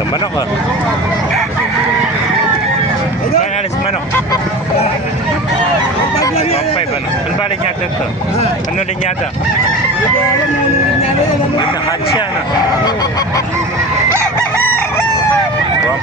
Sa manok oh. Kaya alis manok. 1.5 ano? Ano ba linyata ito? Ano linyata? Nakahat siya ano?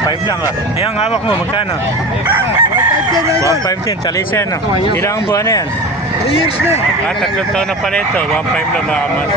1.5 lang ah. Ayan, hawak mo, magkano? 1.5 din, talisa no? Ilang buwan na yan? 3 years na. 3 taon na pala ito, 1.5 lang makamas.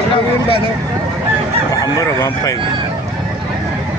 Makamuro, 1.5.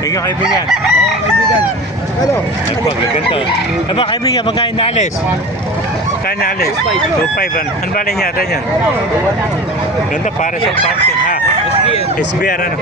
Tingnan kaibigan. Kaibigan. Ano? Ay po, ganito. Aba kaibigan, magkain na alis? Magkain na alis? 2.5 ano? Ano ba linyata niyan? Ganito, para sa pumpkin ha? SBR ano?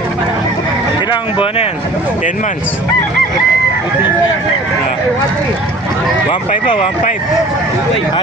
Ilang buwan na yan? 10 months. 1.5 ba? 1.5?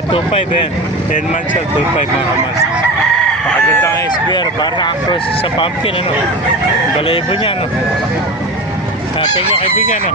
2.5 yan. 10 months at 2.5 mga kamas. Pakaganda ng SBR. Parang nakakross sa pumpkin ano? Balayibo niya ano? Tingnan kaibigan ano?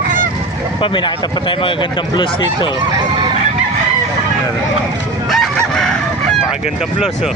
Pa, may nakita pa tayo magagandang blues dito. Pakagandang blues oh.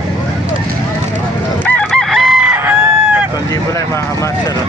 3,000 lang mga kamaster oh.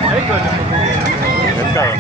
Ganda oh.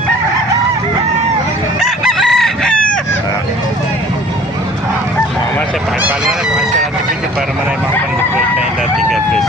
Mga kamaster, pakipala na pakisya natin video para marami makapanood na yung dating God bless.